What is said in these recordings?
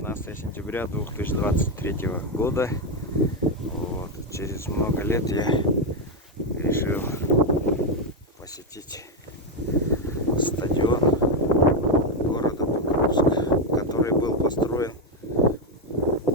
19 сентября 2023 года. Вот. Через много лет я решил посетить стадион города Покровск, который был построен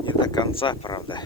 не до конца, правда,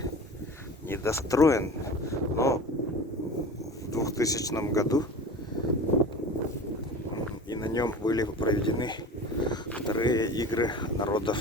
не достроен, но в 2000 году, и на нем были проведены вторые игры народов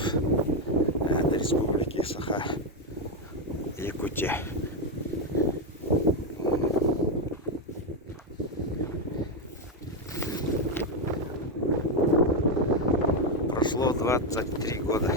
Республики Саха-Якутия. Прошло 23 года.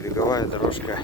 Беговая дорожка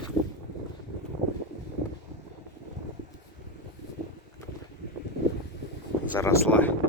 заросла деревьями.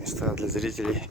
Места для зрителей.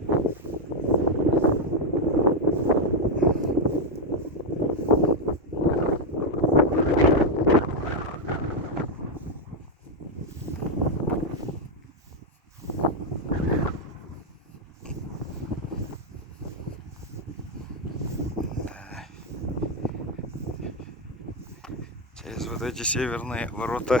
Через вот эти северные ворота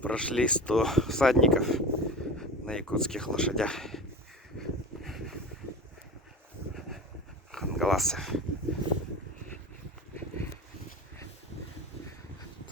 прошли 100 всадников на якутских лошадях. Хангаласов.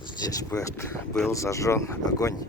Здесь был зажжен огонь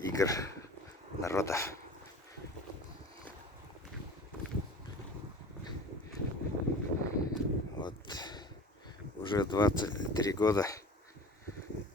игр народов. Вот уже 23 года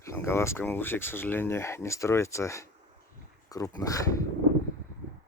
в Хангаласском Улусе, к сожалению, не строится крупных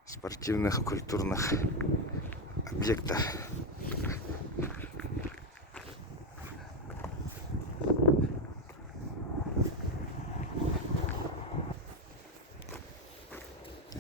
спортивных, культурных объектов.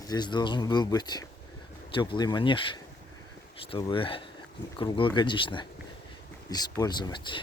Здесь должен был быть теплый манеж, чтобы круглогодично использовать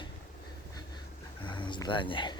здание,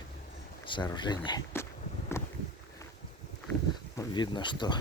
сооружение. Видно, что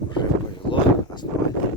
уже повело основание.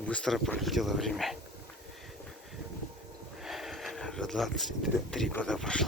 быстро пролетело время. Уже 23 года прошло.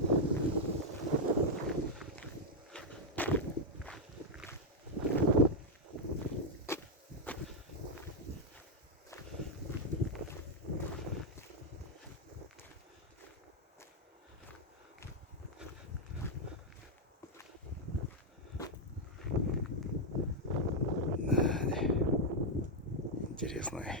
Интересный,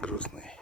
грустный.